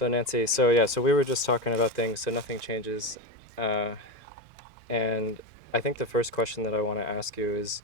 So Nancy, so we were just talking about things, so nothing changes. Uh, and I think the first question that I want to ask you is,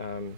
um,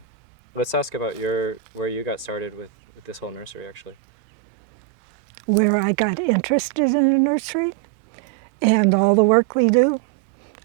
let's ask about where you got started with this whole nursery, actually. Where I got interested in a nursery and all the work we do.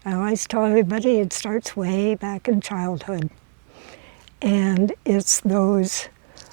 I always tell everybody it starts way back in childhood. And it's those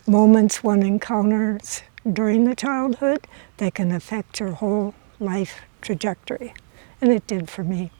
moments one encounters during the childhood that can affect your whole life trajectory. And it did for me.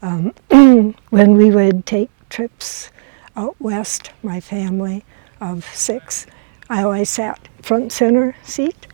When we would take trips out west, my family of 6, I always sat front center seat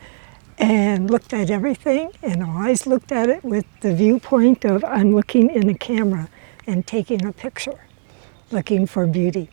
and looked at everything, and always looked at it with the viewpoint of I'm looking in a camera and taking a picture, looking for beauty.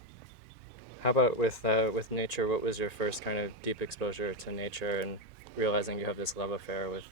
How about with nature? What was your first kind of deep exposure to nature and realizing you have this love affair with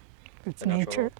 It's the natural nature. world?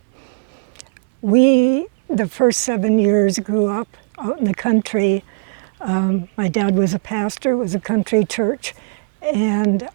We, the first 7 years, grew up out in the country. My dad was a pastor, was a country church, and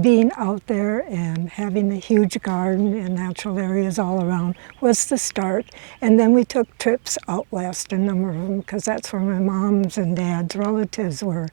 being out there and having a huge garden and natural areas all around was the start. And then we took trips out west, a number of them, because that's where my mom's and dad's relatives were.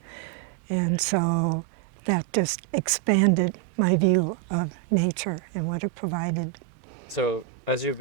And so that just expanded my view of nature and what it provided. So as you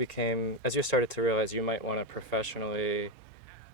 started to realize you might want to professionally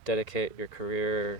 dedicate your career,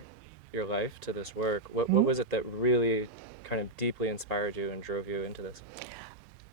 your life to this work, what was it that really kind of deeply inspired you and drove you into this?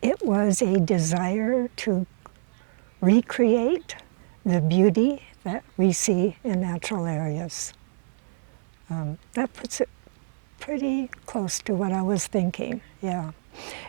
It was a desire to recreate the beauty that we see in natural areas. That puts it pretty close to what I was thinking, yeah.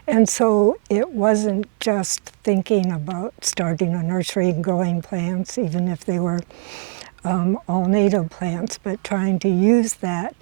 And so it wasn't just thinking about starting a nursery and growing plants, even if they were all native plants, but trying to use that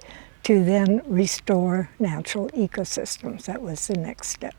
to then restore natural ecosystems. That was the next step.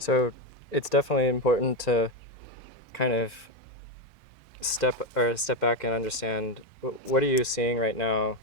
So it's definitely important to kind of step back and understand what are you seeing right now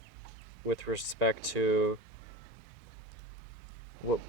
with respect to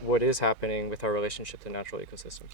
what is happening with our relationship to natural ecosystems.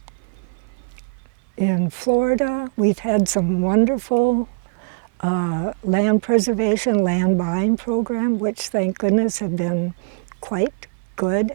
In Florida, we've had some wonderful land preservation, land buying program, which thank goodness have been quite good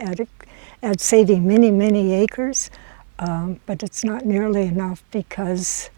at saving many, many acres. But it's not nearly enough because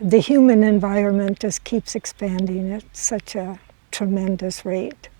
the human environment just keeps expanding at such a tremendous rate.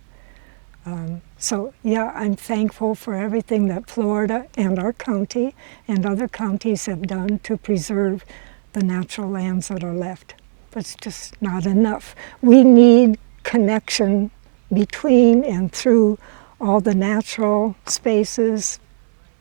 So yeah, I'm thankful for everything that Florida and our county and other counties have done to preserve the natural lands that are left. But it's just not enough. We need connection between and through all the natural spaces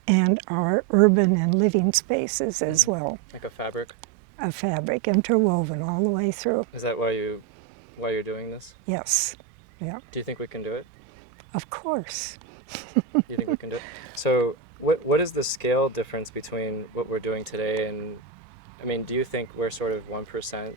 and our urban and living spaces as well. Like a fabric? A fabric, interwoven all the way through. Is that why you're doing this? Yes, yeah. Do you think we can do it? Of course. You think we can do it? So what is the scale difference between what we're doing today and, I mean, do you think we're sort of 1%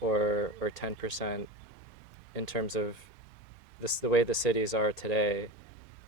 or 10% in terms of the way the cities are today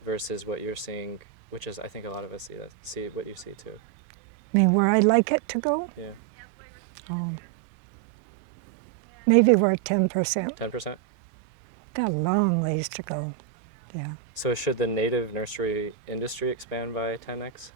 versus what you're seeing, which is, I think a lot of us see what you see too. I mean, where I'd like it to go? Yeah. Maybe we're at 10%. 10%? Got a long ways to go, yeah. So should the native nursery industry expand by 10x?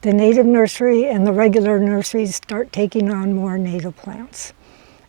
The native nursery and the regular nurseries start taking on more native plants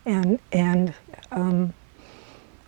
and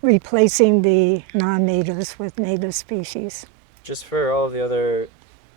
replacing the non-natives with native species. Just for all the other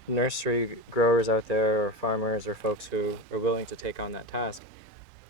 nursery growers out there or farmers or folks who are willing to take on that task,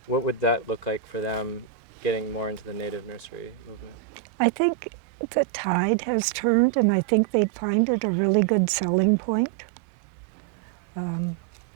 what would that look like for them getting more into the native nursery movement? I think the tide has turned, and I think they'd find it a really good selling point.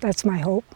That's my hope.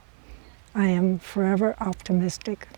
I am forever optimistic.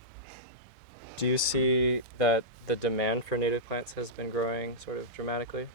Do you see that the demand for native plants has been growing sort of dramatically?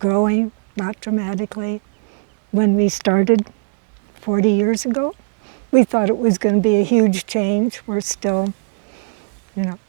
Growing, not dramatically. When we started 40 years ago, we thought it was going to be a huge change. We're still,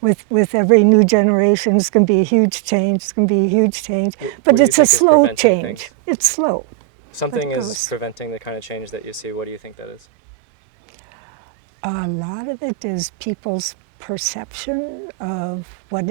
with every new generation, it's going to be a huge change. It's going to be a huge change. But it's a slow change. It's slow. Something is preventing the kind of change that you see. What do you think that is? A lot of it is people's perception of what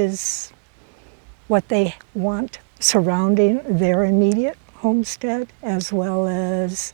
they want surrounding their immediate homestead, as well as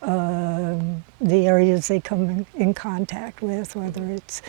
the areas they come in contact with, whether it's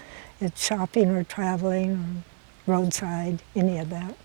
shopping or traveling or roadside, any of that.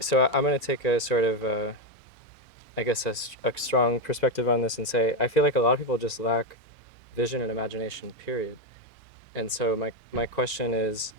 So I'm going to take a sort of, I guess, a strong perspective on this and say I feel like a lot of people just lack vision and imagination, period. And so my question is,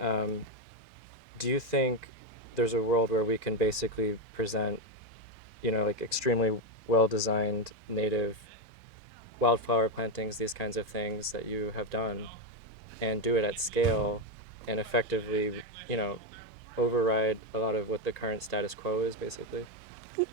do you think there's a world where we can basically present, like extremely well-designed native wildflower plantings, these kinds of things that you have done, and do it at scale and effectively, override a lot of what the current status quo is, basically?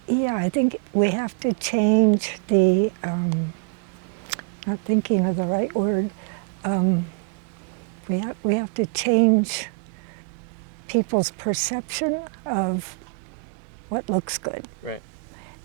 Yeah, I think we have to change the, not thinking of the right word, we have to change people's perception of what looks good. Right.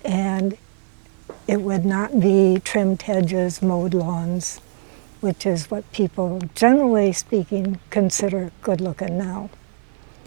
And it would not be trimmed hedges, mowed lawns, which is what people, generally speaking, consider good looking now.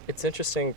It's interesting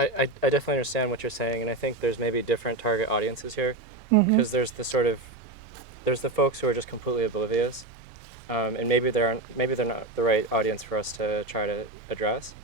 I definitely understand what you're saying, and I think there's maybe different target audiences here, because there's the folks who are just completely oblivious, and maybe they're not the right audience for us to try to address.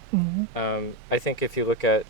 I think if you look at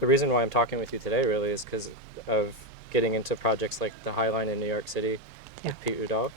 the reason why I'm talking with you today, really, is because of getting into projects like the High Line in New York City with Pete Udall.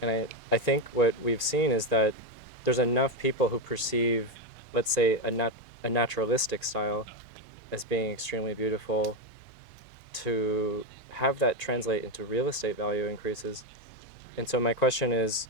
And I think what we've seen is that there's enough people who perceive, let's say, a naturalistic style as being extremely beautiful to have that translate into real estate value increases. And so my question is,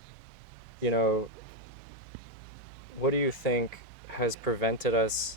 what do you think has prevented us?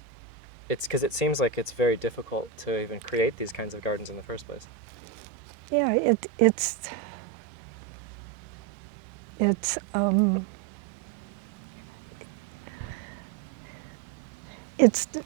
It's because it seems like it's very difficult to even create these kinds of gardens in the first place. Yeah, it's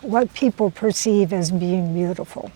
what people perceive as being beautiful.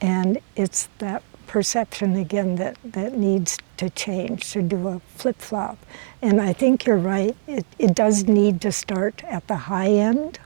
And it's that perception, again, that needs to change, to do a flip-flop. And I think you're right, it does need to start at the high end,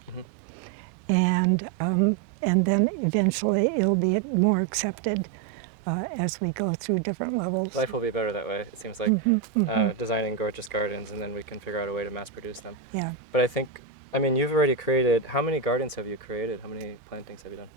and then eventually it'll be more accepted as we go through different levels. Life will be better that way, it seems like, designing gorgeous gardens, and then we can figure out a way to mass produce them. Yeah. But I think, you've already created, how many gardens have you created? How many plantings have you done?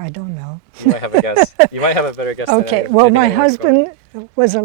I don't know. You might have a guess. You might have a better guess than Okay, I. well, my husband was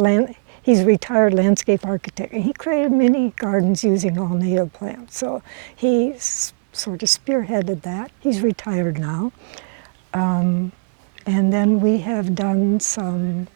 he's a retired landscape architect, and he created many gardens using all native plants. So he sort of spearheaded that. He's retired now. And then we have done some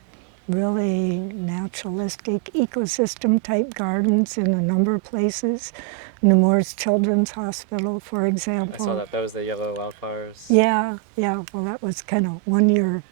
really naturalistic ecosystem type gardens in a number of places. Nemours Children's Hospital, for example. I saw that. That was the yellow wildflowers. Yeah. Well, that was kind of 1 year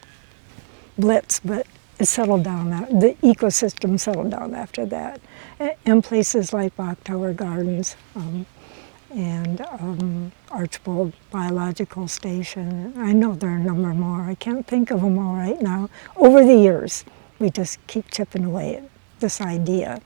blitz, but it settled down. The ecosystem settled down after that. And places like Bach Tower Gardens and Archbold Biological Station. I know there are a number more. I can't think of them all right now. Over the years, we just keep chipping away at this idea.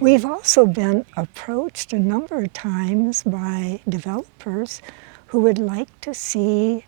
We've also been approached a number of times by developers who would like to see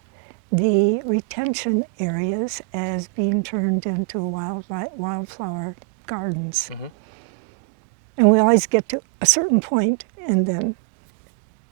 the retention areas as being turned into wildflower gardens. And we always get to a certain point, and then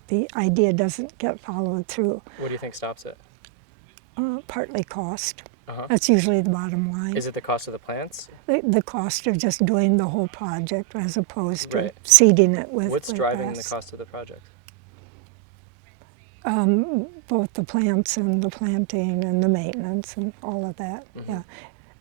the idea doesn't get followed through. What do you think stops it? Partly cost. That's usually the bottom line. Is it the cost of the plants? The cost of just doing the whole project as opposed to seeding it with What's driving grass. the cost of the project? Both the plants and the planting and the maintenance and all of that. Yeah,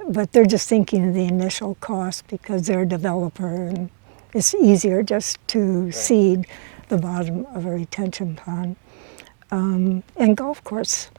but they're just thinking of the initial cost because they're a developer, and it's easier just to seed the bottom of a retention pond. And golf course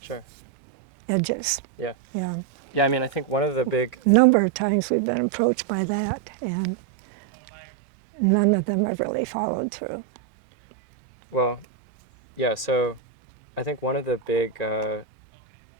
Sure. edges. Yeah. Yeah. Yeah, I think one of the big... Number of times we've been approached by that, and none of them have really followed through. Well, yeah, so I think one of the big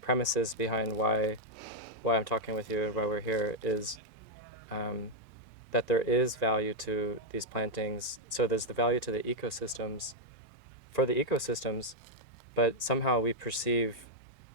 premises behind why why I'm talking with you and why we're here is that there is value to these plantings. So there's the value to the ecosystems, for the ecosystems, but somehow we perceive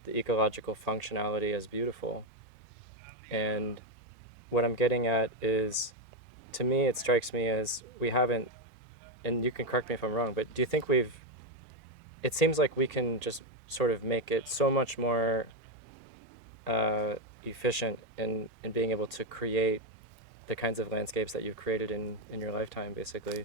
the ecological functionality as beautiful. And what I'm getting at is, to me, it strikes me as we haven't, and you can correct me if I'm wrong, but do you think it seems like we can just sort of make it so much more efficient in being able to create the kinds of landscapes that you've created in your lifetime, basically.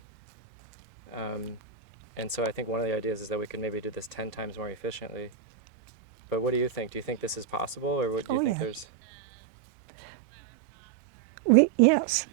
And so I think one of the ideas is that we could maybe do this 10 times more efficiently. But what do you think? Do you think this is possible, or what do you think there's... Yes,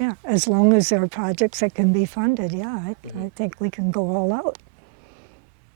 yeah, as long as there are projects that can be funded, yeah, I think we can go all out,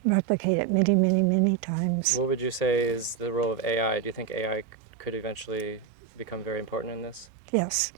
replicate it many, many, many times. What would you say is the role of AI? Do you think AI could eventually become very important in this? Yes.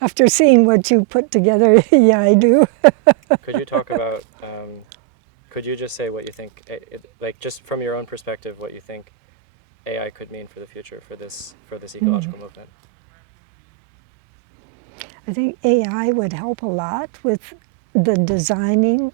After seeing what you put together, yeah, I do. Could you talk about, could you just say what you think, like just from your own perspective, what you think AI could mean for the future, for this ecological movement? I think AI would help a lot with the designing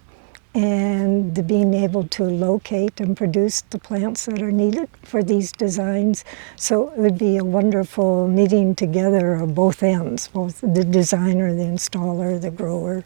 and the being able to locate and produce the plants that are needed for these designs. So it would be a wonderful meeting together of both ends, both the designer, the installer, the grower,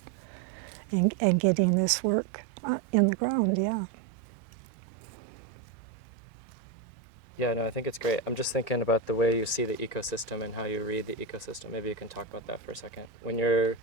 and getting this work in the ground, yeah. Yeah, no, I think it's great. I'm just thinking about the way you see the ecosystem and how you read the ecosystem. Maybe you can talk about that for a second. When you're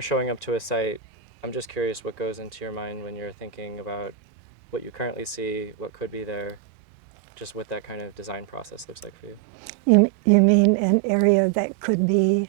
showing up to a site, I'm just curious what goes into your mind when you're thinking about what you currently see, what could be there, just what that kind of design process looks like for you. You mean an area that could be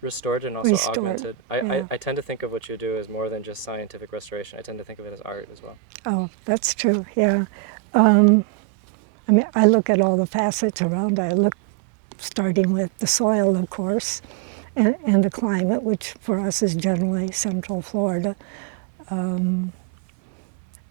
restored and also restored. Augmented. Yeah. I tend to think of what you do as more than just scientific restoration. I tend to think of it as art as well. Oh, that's true, yeah. I mean, I look at all the facets around. I look starting with the soil, of course, and the climate, which for us is generally central Florida. And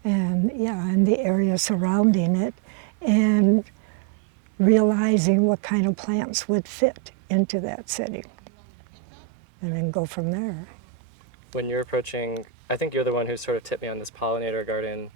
the area surrounding it, and realizing what kind of plants would fit into that setting, and then go from there. When you're approaching, I think you're the one who sort of tipped me on this pollinator garden.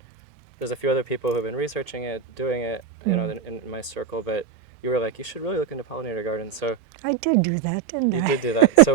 There's a few other people who've been researching it, doing it, you know, in my circle, but you were like, you should really look into pollinator gardens. So I did do that, didn't I? You did do that. So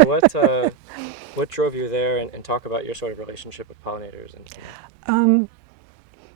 what drove you there, and talk about your sort of relationship with pollinators?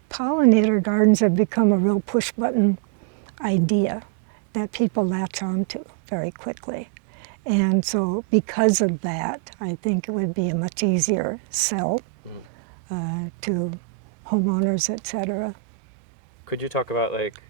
Pollinator gardens have become a real push-button idea that people latch onto very quickly. And so because of that, I think it would be a much easier sell to homeowners, etc. Could you talk about like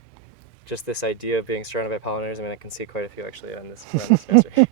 just this idea of being surrounded by pollinators? I mean, I can see quite a few actually around this nursery.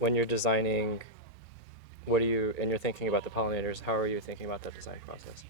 When you're designing, and you're thinking about the pollinators, how are you thinking about that design process?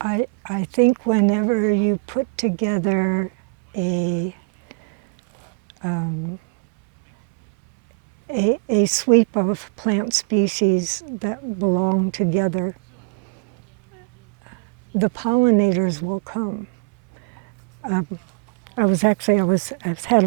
I think whenever you put together a sweep of plant species that belong together, the pollinators will come. I had a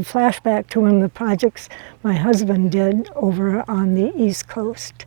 flashback to one of the projects my husband did over on the East Coast,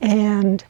and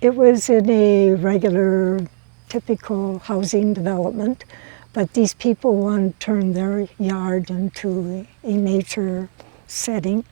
it was in a regular, typical housing development, but these people wanted to turn their yard into a nature setting.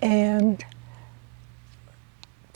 And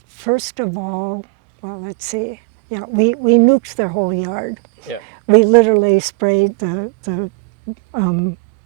first of all, well, let's see, yeah, we nuked their whole yard. Yeah. We literally sprayed the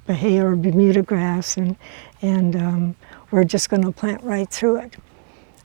hay or Bermuda grass, and we're just going to plant right through it.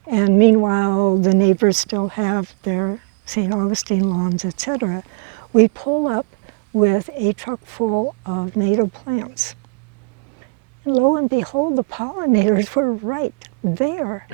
And meanwhile, the neighbors still have their St. Augustine lawns, etc. We pull up with a truck full of native plants. And lo and behold, the pollinators were right there.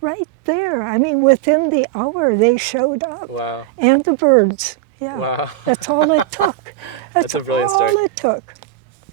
Right there. I mean, within the hour, they showed up. Wow. And the birds. Yeah. Wow. That's all it took. That's a brilliant story. all it took.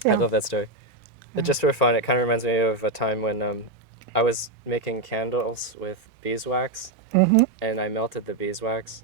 Yeah. I love that story. Yeah. Just for fun, it kind of reminds me of a time when I was making candles with beeswax, and I melted the beeswax,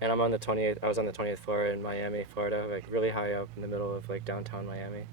and I'm on the 28th. I was on the 20th floor in Miami, Florida, like really high up in the middle of like downtown Miami,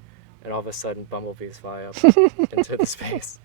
and all of a sudden bumblebees fly up into the space.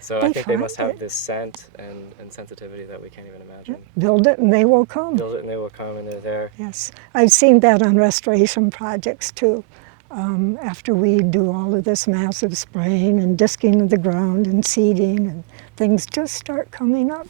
So I They think they find must have it. this scent and sensitivity that we can't even imagine. Build it and they will come. Build it and they will come, and they're there. Yes, I've seen that on restoration projects too. After we do all of this massive spraying and disking of the ground and seeding, and things just start coming up.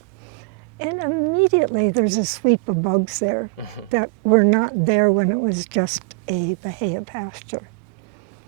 And immediately there's a sweep of bugs there that were not there when it was just a bahia pasture.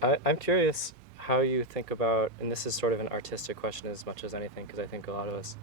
I'm curious how you think about, and this is sort of an artistic question as much as anything, because I think a lot of us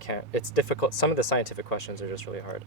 can't, it's difficult. Some of the scientific questions are just really hard.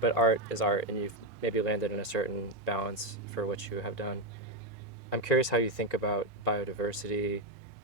But art is art, and you've maybe landed in a certain balance for what you have done. I'm curious how you think about biodiversity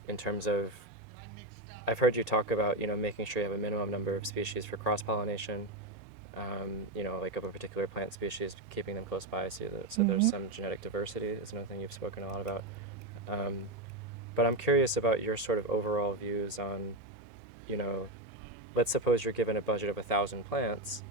in terms of, I've heard you talk about, making sure you have a minimum number of species for cross-pollination, like of a particular plant species, keeping them close by so there's some genetic diversity is another thing you've spoken a lot about. But I'm curious about your sort of overall views on, let's suppose you're given a budget of 1,000 plants,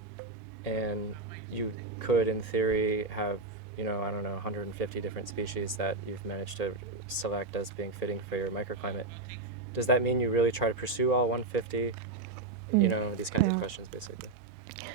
and you could, in theory, have, 150 different species that you've managed to select as being fitting for your microclimate. Does that mean you really try to pursue all 150? These kinds of questions, basically.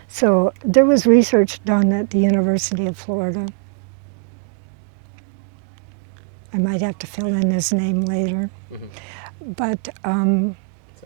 So there was research done at the University of Florida. I might have to fill in his name later. Mm-hmm. But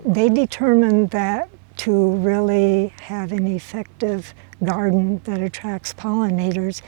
they determined that to really have an effective garden that attracts pollinators,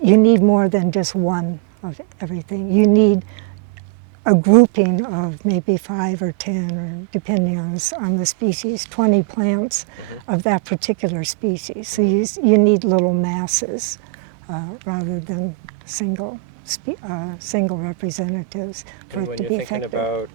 you need more than just one of everything. You need a grouping of maybe 5 or 10, or depending on the species, 20 plants of that particular species. So you need little masses rather than single representatives for And it when to you're be thinking effective.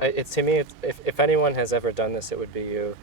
about, to me, if anyone has ever done this, it would be you.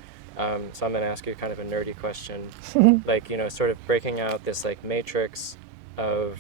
So I'm going to ask you kind of a nerdy question, like, sort of breaking out this like matrix of,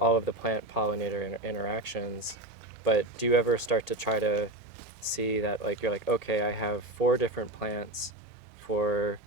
all of the plant pollinator interactions. But do you ever start to try to see that, like, you're like, okay, I have 4 different plants for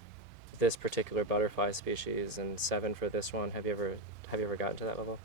this particular butterfly species and 7 for this one? Have you ever gotten to that level?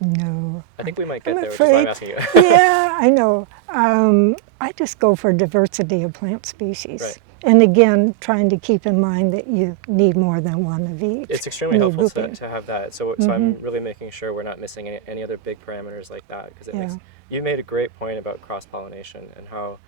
No. I think we might get I'm there, which is why I'm afraid. asking you. Yeah, I know. I just go for diversity of plant species. Right. And again, trying to keep in mind that you need more than one of each. It's extremely You need helpful grouping. to have that. So I'm really making sure we're not missing any other big parameters like that, because it makes, you made a great point about cross-pollination and how,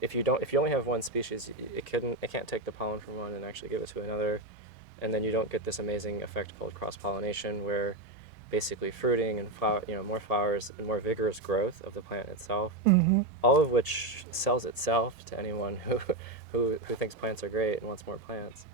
if you only have one species, it can't take the pollen from one and actually give it to another, and then you don't get this amazing effect called cross-pollination, where basically fruiting and more flowers and more vigorous growth of the plant itself, all of which sells itself to anyone who thinks plants are great and wants more plants.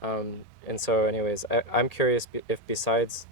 And so anyways, I'm curious if besides,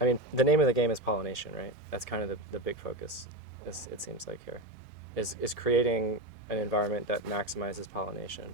the name of the game is pollination, right? That's kind of the big focus, it seems like here, is creating an environment that maximizes pollination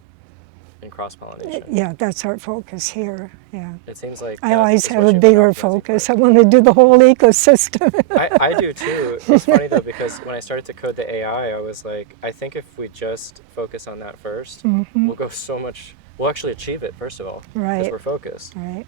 and cross-pollination. Yeah, that's our focus here. Yeah. It seems like I always is have what a you've been bigger optimizing focus. for. I want to do the whole ecosystem. I do too. It's funny though, because when I started to code the AI, I was like, I think if we just focus on that first, we'll go so much. We'll actually achieve it first of all, because Right. we're focused. Right.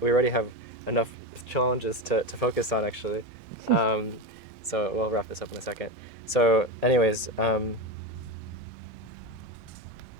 We already have enough challenges to focus on actually. So we'll wrap this up in a second. So, anyways,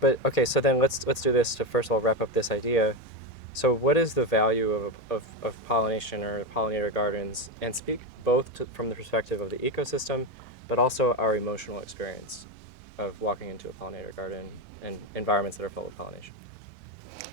but okay. So then let's do this to first of all wrap up this idea. So what is the value of pollination or pollinator gardens, and speak both from the perspective of the ecosystem, but also our emotional experience of walking into a pollinator garden and environments that are full of pollination?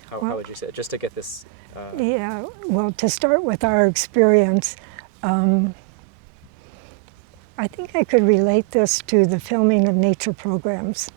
How would you say it, just to get this? Yeah, well, to start with our experience, I think I could relate this to the filming of nature programs.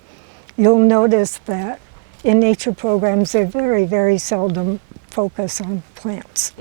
You'll notice that in nature programs, they very, very seldom focus on plants.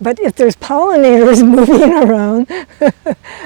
But if there's pollinators moving around,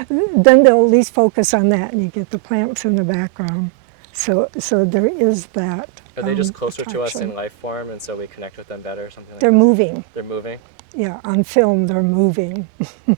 then they'll at least focus on that, and you get the plants in the background. So there is that. Are they just closer to us attraction. in life form, and so we connect with them better, or something like They're that? moving. They're moving? Yeah, on film, they're moving.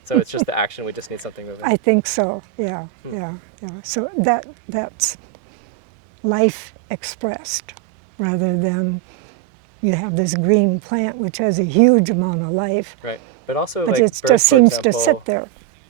So it's just the action, we just need something moving? I think so, yeah, yeah. So that's life expressed. rather than you have this green plant which has a huge amount of life, Right. But also, but like, it birds, just for seems to example, sit there.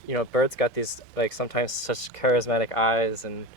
you know, birds got these, like, sometimes such charismatic eyes, and,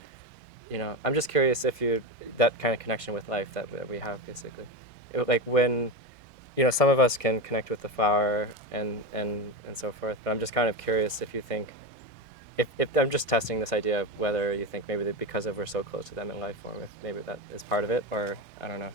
you know, I'm just curious if you, that kind of connection with life that we have, basically. Like, when, you know, some of us can connect with the flower and so forth, but I'm just kind of curious if you think, if I'm just testing this idea of whether you think maybe that because of we're so close to them in life form, if maybe that is part of it, or I don't know.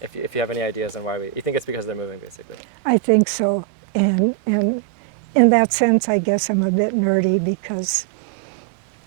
If you have any ideas on why you think it's because they're moving, basically. I think so. And in that sense, I guess I'm a bit nerdy because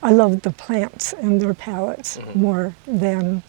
I love the plants and their palettes more than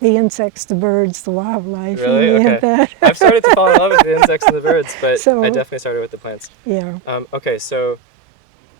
the insects, the birds, the wildlife. Really? And Okay. I've started to fall in love with the insects and the birds, but So- I definitely started with the plants. Yeah. Okay, so,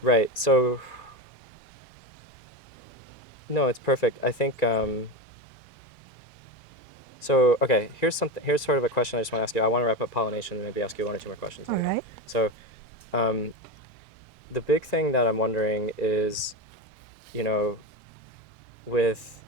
right, so, no, it's perfect. I think, so, okay, here's sort of a question I just want to ask you. I want to wrap up pollination and maybe ask you one or two more questions. All right. So, the big thing that I'm wondering is, you know, with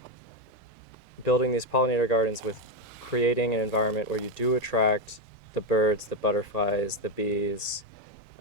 building these pollinator gardens, with creating an environment where you do attract the birds, the butterflies, the bees,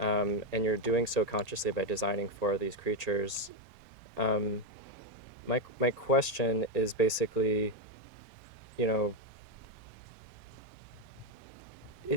and you're doing so consciously by designing for these creatures. My question is basically, you know,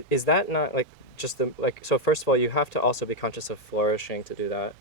is that not like just the, like, so first of all, you have to also be conscious of flourishing to do that.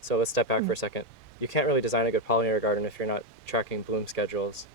So let's step back for a second. You can't really design a good pollinator garden if you're not tracking bloom schedules,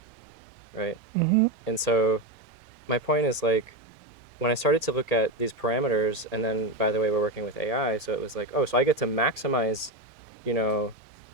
right? Mm-hmm. And so my point is, like, when I started to look at these parameters, and then, by the way, we're working with AI, so it was like, oh, so I get to maximize, you know,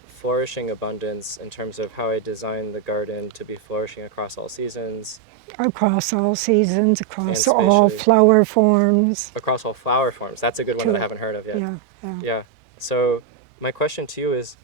flourishing abundance in terms of how I design the garden to be flourishing across all seasons. Across all seasons, across And all spatially. flower forms. Across all flower forms. That's a good one that I haven't heard of yet. Yeah. Yeah. So my question to you is,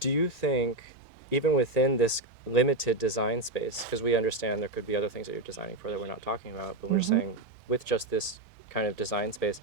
do you think, even within this limited design space, because we understand there could be other things that you're designing for that we're not talking about, but we're saying with just this kind of design space,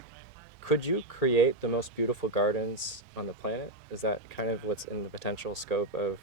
could you create the most beautiful gardens on the planet? Is that kind of what's in the potential scope of,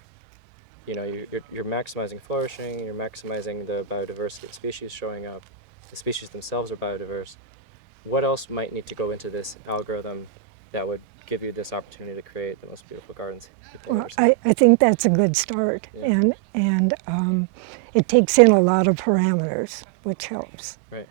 you know, you're maximizing flourishing, you're maximizing the biodiversity of species showing up, the species themselves are biodiverse. What else might need to go into this algorithm that would give you this opportunity to create the most beautiful gardens? Well, I think that's a good start. Yeah. And it takes in a lot of parameters, which helps. Right.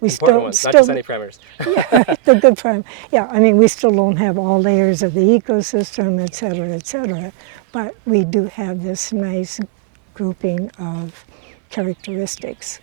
We Important ones, not just any parameters. Yeah, the good prime. Yeah, I mean, we still don't have all layers of the ecosystem, et cetera, but we do have this nice grouping of characteristics,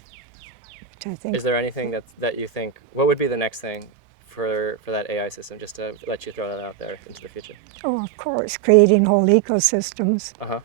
which I think. Is there anything that you think, what would be the next thing for that AI system, just to let you throw that out there into the future? Oh, of course, creating whole ecosystems. Uh-huh.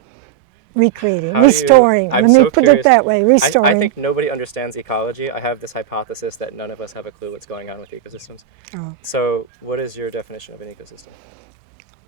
Recreating, How do you- restoring. I'm Let me so put curious. it that way, restoring. I think nobody understands ecology. I have this hypothesis that none of us have a clue what's going on with ecosystems. Oh, So what is your definition of an ecosystem?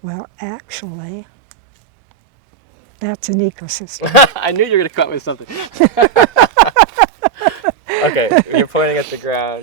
well, actually, that's an ecosystem. I knew you were going to come up with something. Okay, you're pointing at the ground.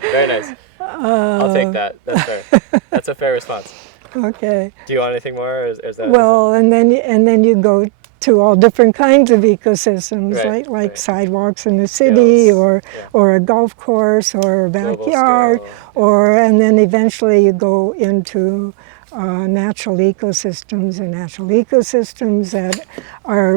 Very nice. I'll take that. That's fair. That's a fair response. Okay. Do you want anything more, or is that? Well, and then you go to all different kinds of ecosystems, Right, like right. sidewalks in the city, Scales, or a golf course, or a Global backyard, scale. and then eventually you go into natural ecosystems that are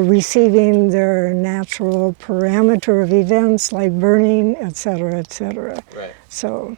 receiving their natural parameter of events like burning, et cetera, et cetera. Right. So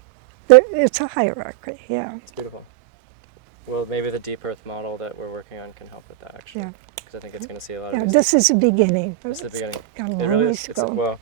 it's a hierarchy, yeah. It's beautiful. Well, maybe the deep earth model that we're working on can help with that, actually. Yeah. Because I think it's going to see a lot Yeah, of this is the beginning. This is the beginning. Got a It long really ways is. to It's go. well,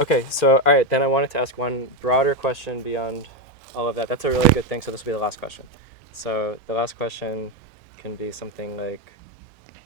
okay, so, all right, then I wanted to ask one broader question beyond all of that. That's a really good thing, so this will be the last question. So the last question can be something like,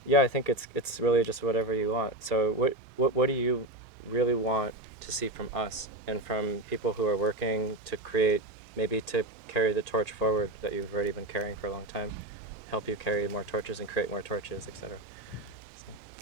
yeah, I think it's really just whatever you want. So what do you really want to see from us and from people who are working to create, maybe to carry the torch forward that you've already been carrying for a long time, help you carry more torches and create more torches, etc.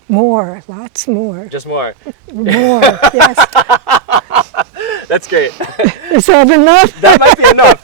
More, lots more. Just more. More, yes. That's great. Is that enough? That might be enough.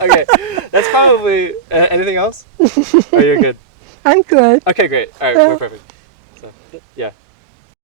Okay, that's probably anything else? Or you're good? I'm good. Okay, great. All right, we're perfect.